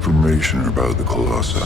information about the Colossi.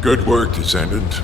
Good work, Descendant.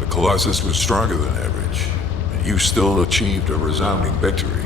The Colossus was stronger than average, and you still achieved a resounding victory.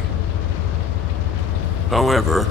However,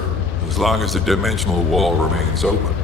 as long as the dimensional wall remains open,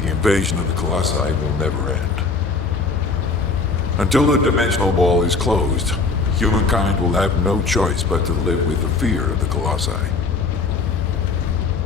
the invasion of the Colossi will never end. Until the dimensional wall is closed, humankind will have no choice but to live with the fear of the Colossi.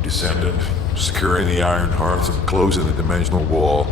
Descendant, securing the Iron Hearts and closing the dimensional wall,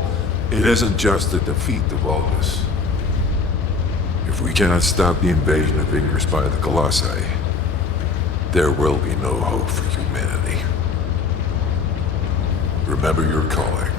it isn't just to defeat the Vulgus. If we cannot stop the invasion of Ingress by the Colossi, there will be no hope for humanity. Remember your calling.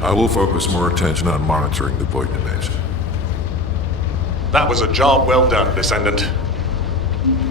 I will focus more attention on monitoring the Void Dimension. That was a job well done, Descendant.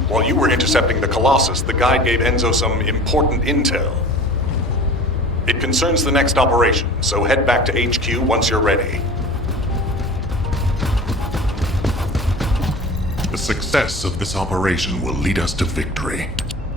While you were intercepting the Colossus, the guide gave Enzo some important intel. It concerns the next operation, so head back to HQ once you're ready. The success of this operation will lead us to victory.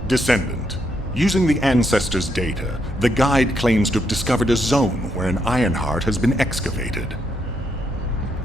Descendant, using the Ancestors' data, the guide claims to have discovered a zone where an Ironheart has been excavated.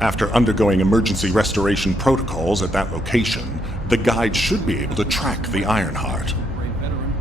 After undergoing emergency restoration protocols at that location, the guide should be able to track the Ironheart. Great veteran.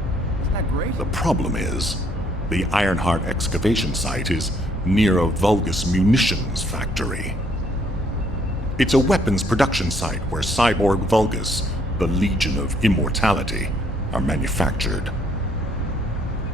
Isn't that great? The problem is, the Ironheart excavation site is near a Vulgus munitions factory. It's a weapons production site where cyborg Vulgus, the Legion of Immortality, are manufactured.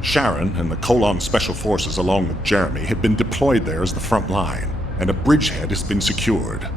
Sharon and the Colon Special Forces along with Jeremy have been deployed there as the front line, and a bridgehead has been secured.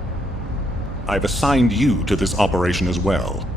I've assigned you to this operation as well.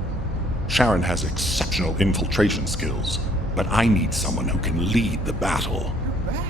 Sharon has exceptional infiltration skills, but I need someone who can lead the battle. You're back.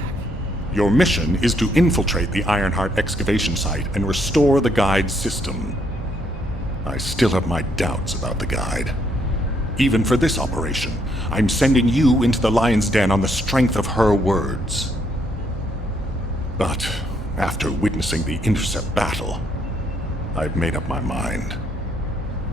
Your mission is to infiltrate the Ironheart excavation site and restore the guide's system. I still have my doubts about the guide. Even for this operation, I'm sending you into the Lion's Den on the strength of her words. But after witnessing the intercept battle, I've made up my mind.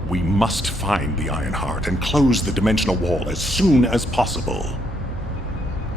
We must find the Ironheart and close the dimensional wall as soon as possible.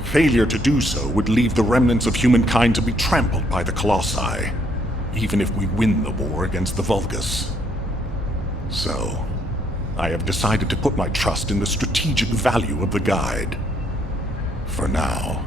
Failure to do so would leave the remnants of humankind to be trampled by the Colossi, even if we win the war against the Vulgus. So, I have decided to put my trust in the strategic value of the guide. For now.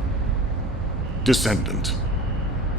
Descendant,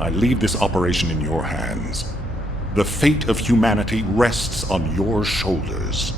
I leave this operation in your hands. The fate of humanity rests on your shoulders.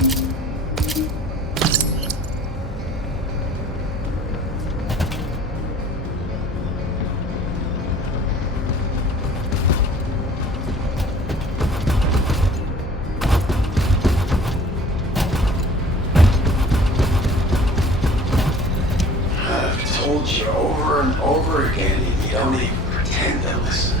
Told you over and over again, and you don't even pretend to listen.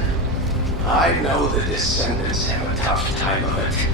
I know the Descendants have a tough time of it.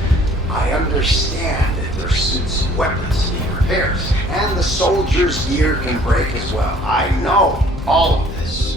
I understand that their suits and weapons need repairs, and the soldier's gear can break as well. I know all of this.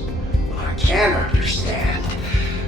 What I can't understand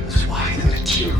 is why the material...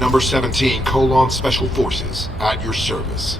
Number 17, Special Forces, at your service.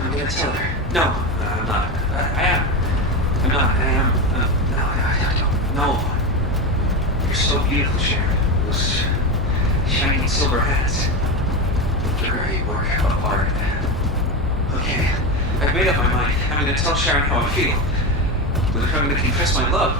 I'm gonna tell her. No, I'm not. I am. I'm not. I am. No, I don't know. You're so beautiful, Sharon. Those shining silver hats. Sure, you work hard. Okay, I've made up my mind. I'm gonna tell Sharon how I feel. But if I'm gonna confess my love,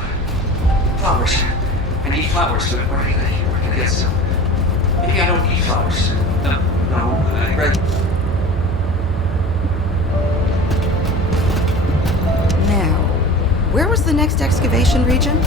flowers. I need flowers, but where are you gonna get some? Maybe I don't need flowers. No, right. Now, where was the next excavation region?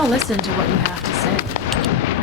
I'll listen to what you have to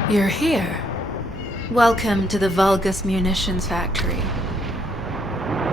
say. You're here. Welcome to the Vulgus Munitions Factory.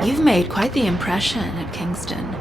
You've made quite the impression at Kingston.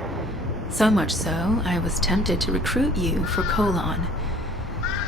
So much so, I was tempted to recruit you for Colon.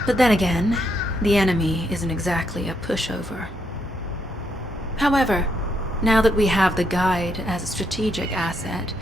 But then again, the enemy isn't exactly a pushover. However, now that we have the guide as a strategic asset,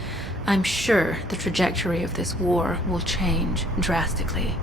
I'm sure the trajectory of this war will change drastically.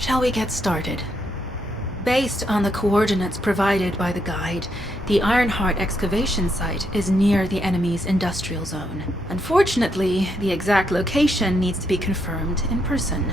Shall we get started? Based on the coordinates provided by the guide, the Ironheart excavation site is near the enemy's industrial zone. Unfortunately, the exact location needs to be confirmed in person.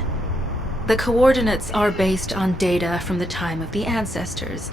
The coordinates are based on data from the time of the ancestors,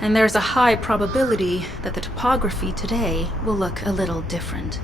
and there's a high probability that the topography today will look a little different.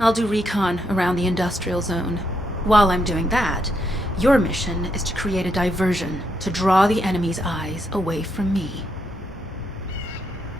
I'll do recon around the industrial zone. While I'm doing that, your mission is to create a diversion to draw the enemy's eyes away from me.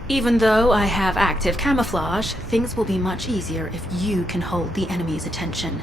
Even though I have active camouflage, things will be much easier if you can hold the enemy's attention.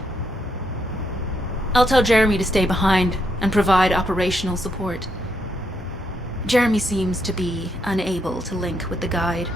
I'll tell Jeremy to stay behind and provide operational support. Jeremy seems to be unable to link with the guide,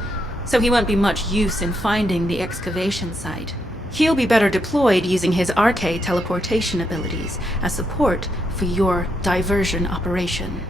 so he won't be much use in finding the excavation site. He'll be better deployed using his arcade teleportation abilities as support for your diversion operation.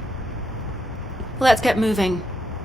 Let's get moving.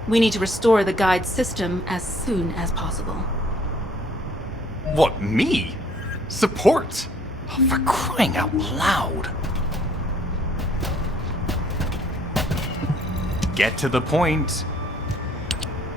We need to restore the guide's system as soon as possible. What, me? Support? Oh, for crying out loud. Get to the point.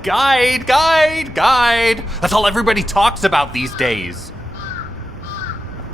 Guide! That's all everybody talks about these days.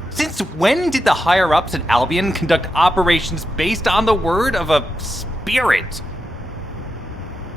Since when did the higher-ups at Albion conduct operations based on the word of a spirit?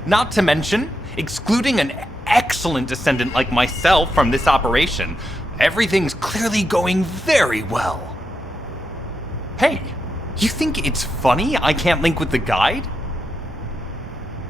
Not to mention, excluding an excellent descendant like myself from this operation, everything's clearly going very well. Hey, you think it's funny I can't link with the guide?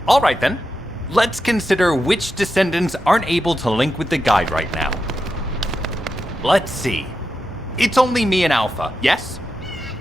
Alright then, let's consider which descendants aren't able to link with the guide right now. Let's see. It's only me and Alpha, yes?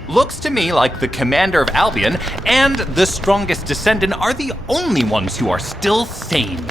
Looks to me like the commander of Albion and the strongest descendant are the only ones who are still sane.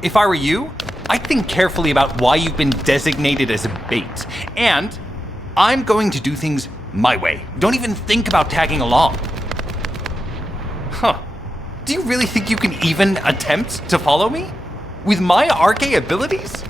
If I were you, I'd think carefully about why you've been designated as a bait, and I'm going to do things my way. Don't even think about tagging along. Huh. Do you really think you can even attempt to follow me? With my arcade abilities?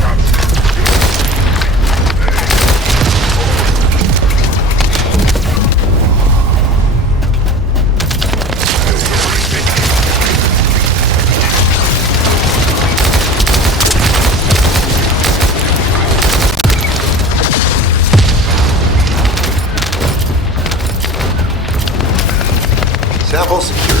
Example secured.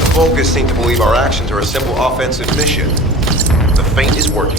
The Vulgus seem to believe our actions are a simple offensive mission. The feint is working.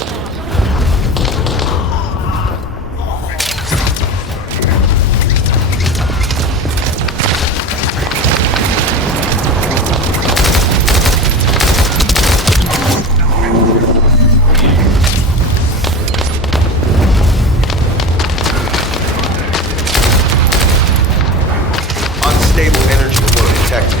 Unstable energy alert detected.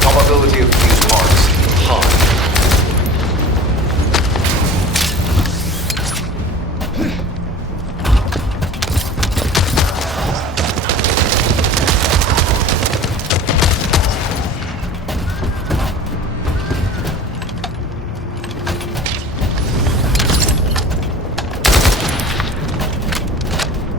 Probability of fused parts high.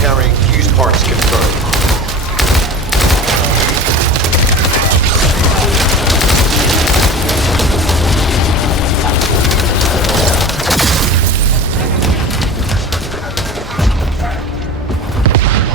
Carrying fused parts confirmed.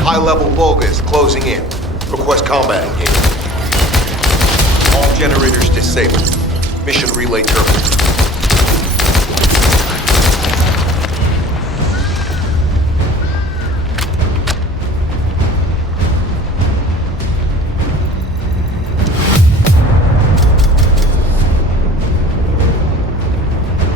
High-level Vulgus closing in. Request combat engagement. All generators disabled. Mission relay terminated.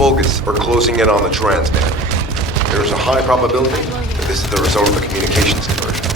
Vulgus are closing in on the transmitter. There is a high probability that this is the result of the communications diversion.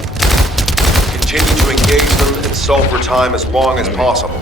Continue to engage them and solve for time as long as possible.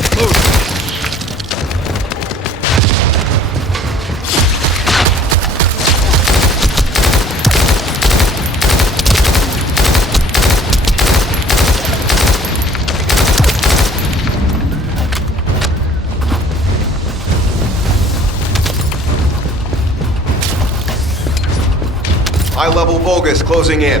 High-level Vulgus closing in.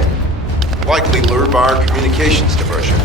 Likely lured by our communications diversion.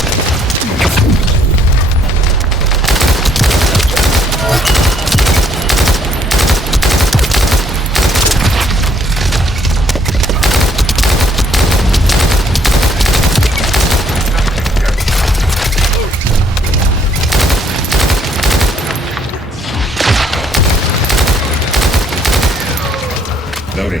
Loading.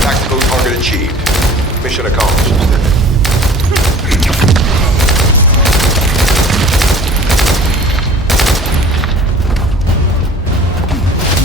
Tactical target achieved. Mission accomplished.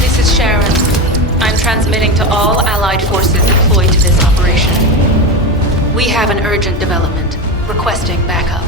This is Sharon. I'm transmitting to all Allied forces deployed to this operation. We have an urgent development, requesting backup.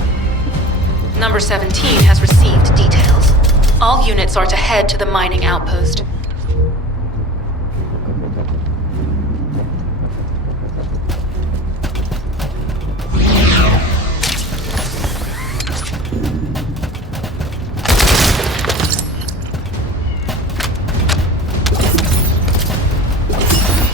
Number 17 has received details. All units are to head to the mining outpost.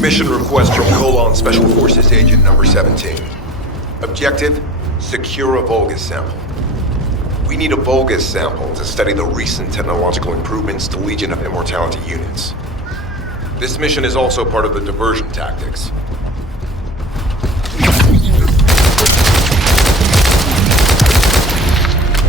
Mission request from Colon Special Forces Agent number 17. Objective, secure a Vulgus sample. We need a Vulgus sample to study the recent technological improvements to Legion of Immortality units. This mission is also part of the diversion tactics.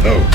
Hello.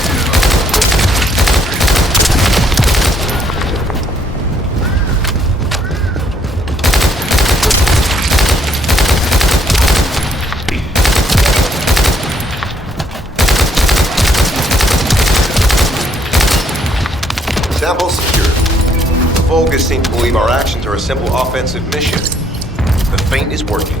Vulgus seem to believe our actions are a simple offensive mission. The feint is working.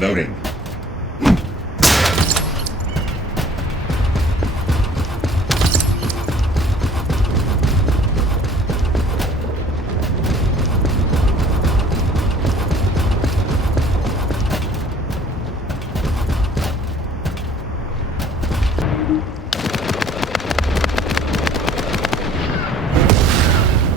Loading.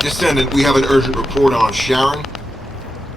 Descendant, we have an urgent report on Sharon.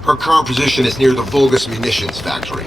Her current position is near the Vulgus munitions factory.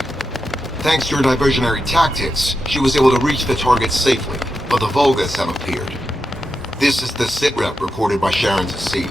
Thanks to her diversionary tactics, she was able to reach the target safely, but the Vulgus have appeared. This is the sitrep reported by Sharon's AC.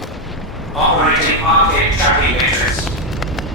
Operating arcade tracking matrix.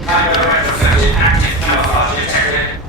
Camera retrofitted, active camouflage detected.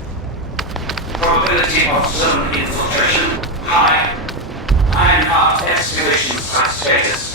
Probability of zone infiltration high. Ironheart excavation site status.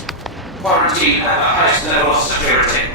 Quarantine at the highest level of security.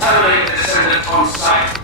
Terminate the descendant on site.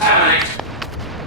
Terminate.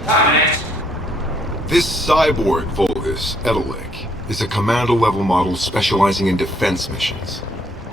Terminate. This cyborg Vulgus, Edelik, is a commando-level model specializing in defense missions.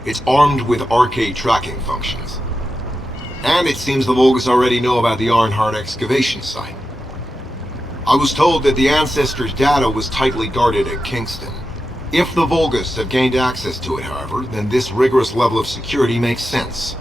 It's armed with arcade tracking functions. And it seems the Vulgus already know about the Ironheart excavation site. I was told that the Ancestors' data was tightly guarded at Kingston. If the Vulgus have gained access to it, however, then this rigorous level of security makes sense.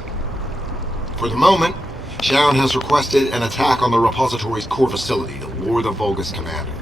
For the moment, Sharon has requested an attack on the repository's core facility to lure the Vulgus commander.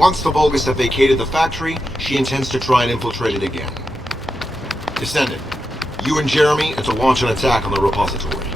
Once the Vulgus have vacated the factory, she intends to try and infiltrate it again. Descendant, you and Jeremy are to launch an attack on the repository.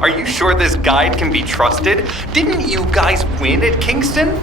Are you sure this guide can be trusted? Didn't you guys win at Kingston?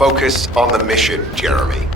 Focus on the mission, Jeremy.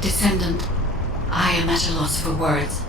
Descendant, I am at a loss for words.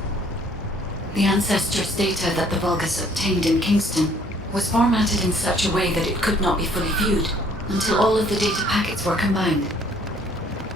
The Ancestors' data that the Vulgus obtained in Kingston was formatted in such a way that it could not be fully viewed until all of the data packets were combined.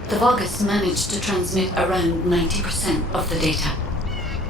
The Vulgus managed to transmit around 90% of the data.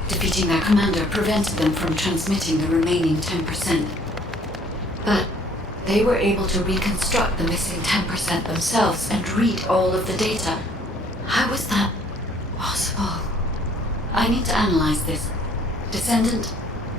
Defeating their commander prevented them from transmitting the remaining 10%. But they were able to reconstruct the missing 10% themselves and read all of the data. How was that possible? I need to analyze this. Descendant,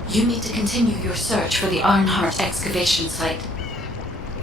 you need to continue your search for the Ironheart excavation site.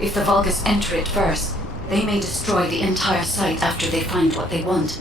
If the Vulgus enter it first, they may destroy the entire site after they find what they want.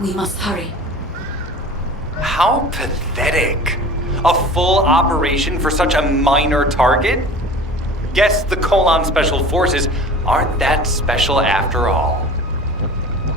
We must hurry. How pathetic. A full operation for such a minor target? Guess the Colon Special Forces aren't that special after all.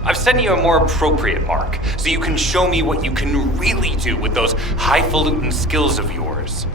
I've sent you a more appropriate mark, so you can show me what you can really do with those highfalutin skills of yours.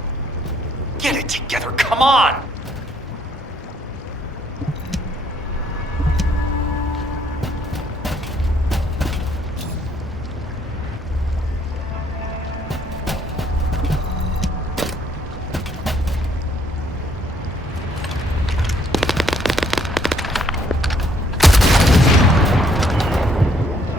Get it together, come on!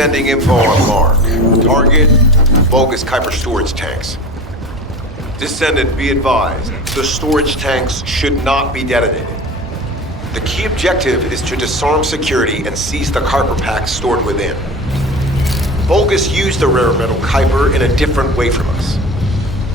Sending info on mark. Target, Vulgus Kuiper storage tanks. Descendant, be advised. The storage tanks should not be detonated. The key objective is to disarm security and seize the Kuiper packs stored within. Vulgus used the rare metal Kuiper in a different way from us.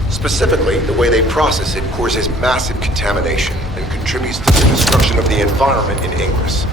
Specifically, the way they process it causes massive contamination and contributes to the destruction of the environment in Ingress.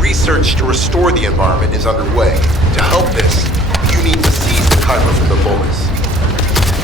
Research to restore the environment is underway. To help this, you need to seize the Kuiper from the Vulgus.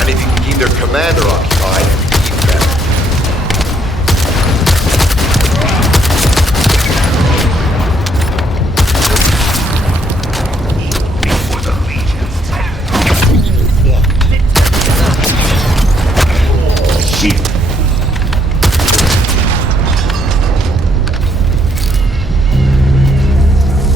And if you can keep their commander occupied, even better.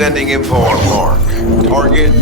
Sending info on mark. Target,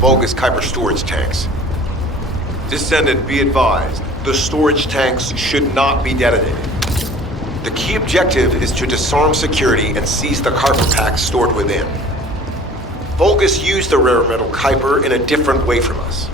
Vulgus Kuiper storage tanks. Descendant, be advised. The storage tanks should not be detonated. The key objective is to disarm security and seize the Kuiper packs stored within. Vulgus used the rare metal Kuiper in a different way from us.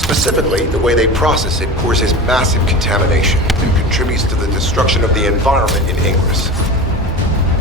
Specifically, the way they process it causes massive contamination and contributes to the destruction of the environment in Ingress.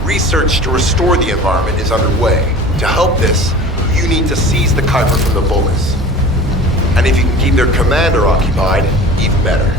Research to restore the environment is underway. To help this, you need to seize the Kuiper from the Vulgus. And if you can keep their commander occupied, even better.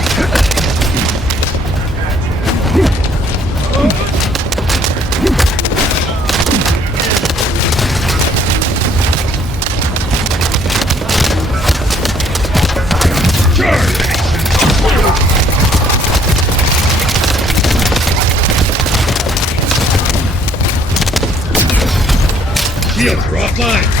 Shields are offline.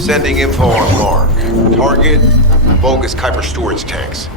Sending info on mark. Target, Vulgus Kuiper storage tanks.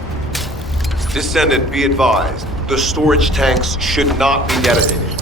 Descendant, be advised. The storage tanks should not be detonated.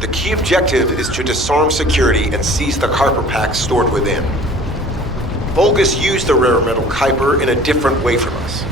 The key objective is to disarm security and seize the Kuiper packs stored within. Vulgus used the rare metal Kuiper in a different way from us.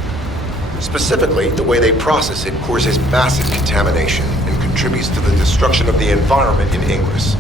Specifically, the way they process it causes massive contamination and contributes to the destruction of the environment in Ingress.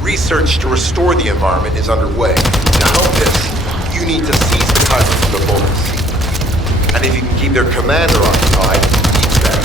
Research to restore the environment is underway. To help this, you need to seize the Kuiper from the Vulgus. And if you can keep their commander occupied, even better.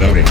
Loading.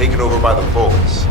taken over by the Vulgus.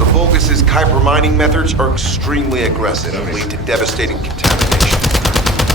The Vulgus' Kuiper mining methods are extremely aggressive and lead to devastating contamination.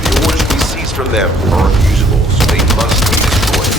The ores we seize from them are unusable, so they must be destroyed.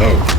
Oh.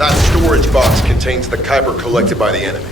That storage box contains the Kuiper collected by the enemy.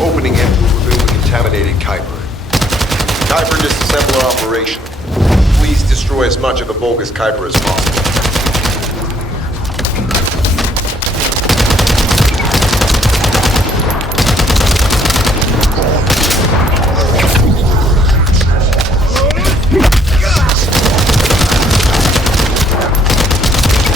Opening it will reveal the contaminated Kuiper. Kuiper disassembler operation. Please destroy as much of the Vulgus Kuiper as possible.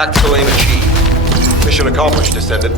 Tactical aim achieved. Mission accomplished, Descendant.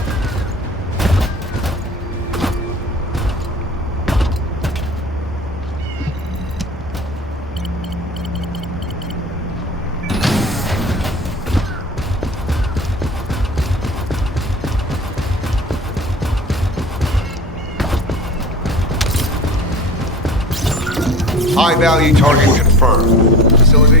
High-value target confirmed. Facility?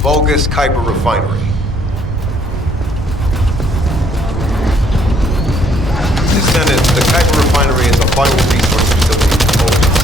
Vulgus Kuiper Refinery. Descendant, the Kuiper Refinery is a vital resource facility for Vulgus.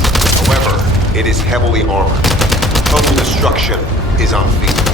However, it is heavily armored. Total destruction is unfeasible.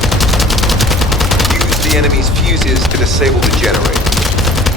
Use the enemy's fuses to disable the generator.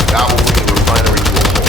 That will bring the refinery to a halt.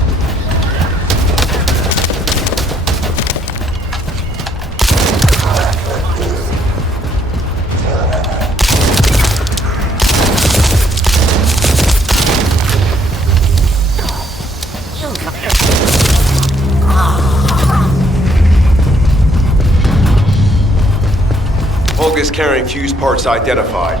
Vulgus carrying fuse parts identified.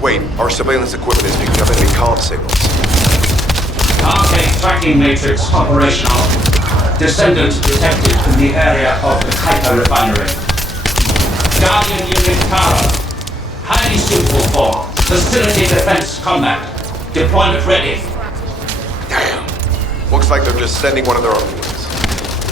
Wait, our surveillance equipment is picking up enemy comm signals. Arcade tracking matrix operational. Descendants detected in the area of the Kuiper Refinery. Guardian unit power. Highly suitable for facility defense combat. Deployment ready. Damn. Looks like they're just sending one of their own ones.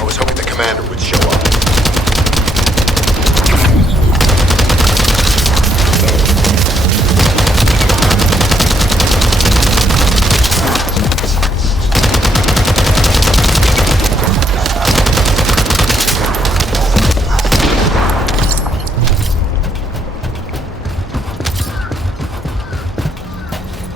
I was hoping the commander would show up.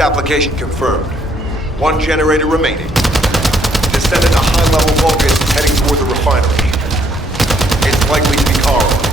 application confirmed. One generator remaining. Descendant a high-level Vulgus heading toward the refinery. It's likely to be Carl.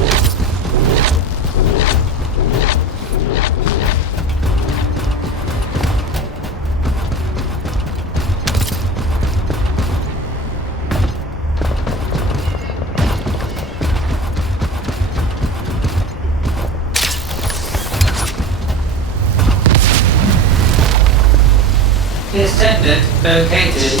Descendant located.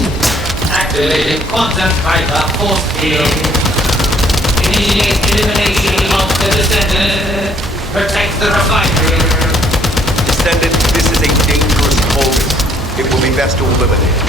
Activated quantum hyper force field. Initiate elimination of the descendant. Protect the refinery. Descendant, this is a dangerous Vulgus. It will be best to eliminate it.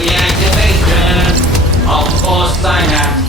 Reactivation of force synapse.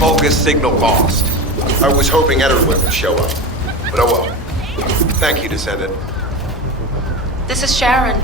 Vulgus signal lost. I was hoping Ederwin would show up. But oh well. Thank you, Descendant. This is Sharon.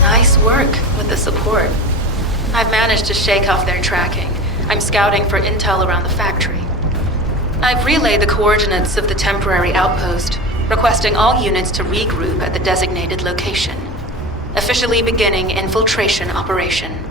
Nice work with the support. I've managed to shake off their tracking. I'm scouting for intel around the factory. I've relayed the coordinates of the temporary outpost, requesting all units to regroup at the designated location. Officially beginning infiltration operation.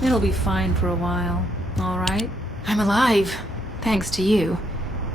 It'll be fine for a while, all right? I'm alive, thanks to you.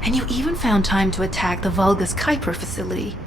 And you even found time to attack the Vulgus Kuiper facility.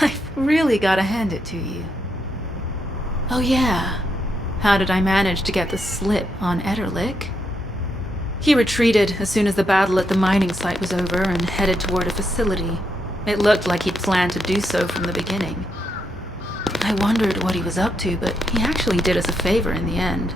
I've really gotta hand it to you. Oh yeah, how did I manage to get the slip on Ederlick? He retreated as soon as the battle at the mining site was over and headed toward a facility. It looked like he'd planned to do so from the beginning. I wondered what he was up to, but he actually did us a favor in the end.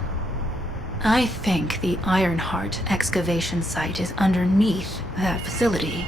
I think the Ironheart excavation site is underneath that facility.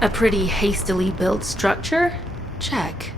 A pretty hastily built structure? Check.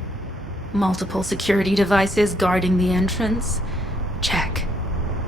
Multiple security devices guarding the entrance? Check.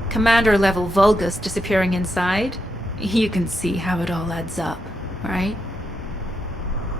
Commander-level Vulgus disappearing inside? You can see how it all adds up, right?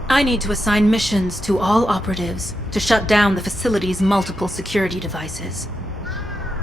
I need to assign missions to all operatives to shut down the facility's multiple security devices.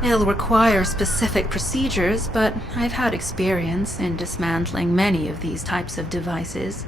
It'll require specific procedures, but I've had experience in dismantling many of these types of devices.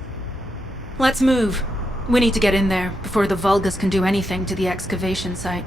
Let's move. We need to get in there before the Vulgus can do anything to the excavation site.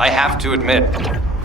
I have to admit,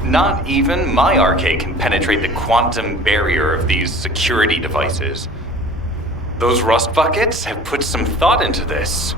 not even my arcade can penetrate the quantum barrier of these security devices. Those rust buckets have put some thought into this.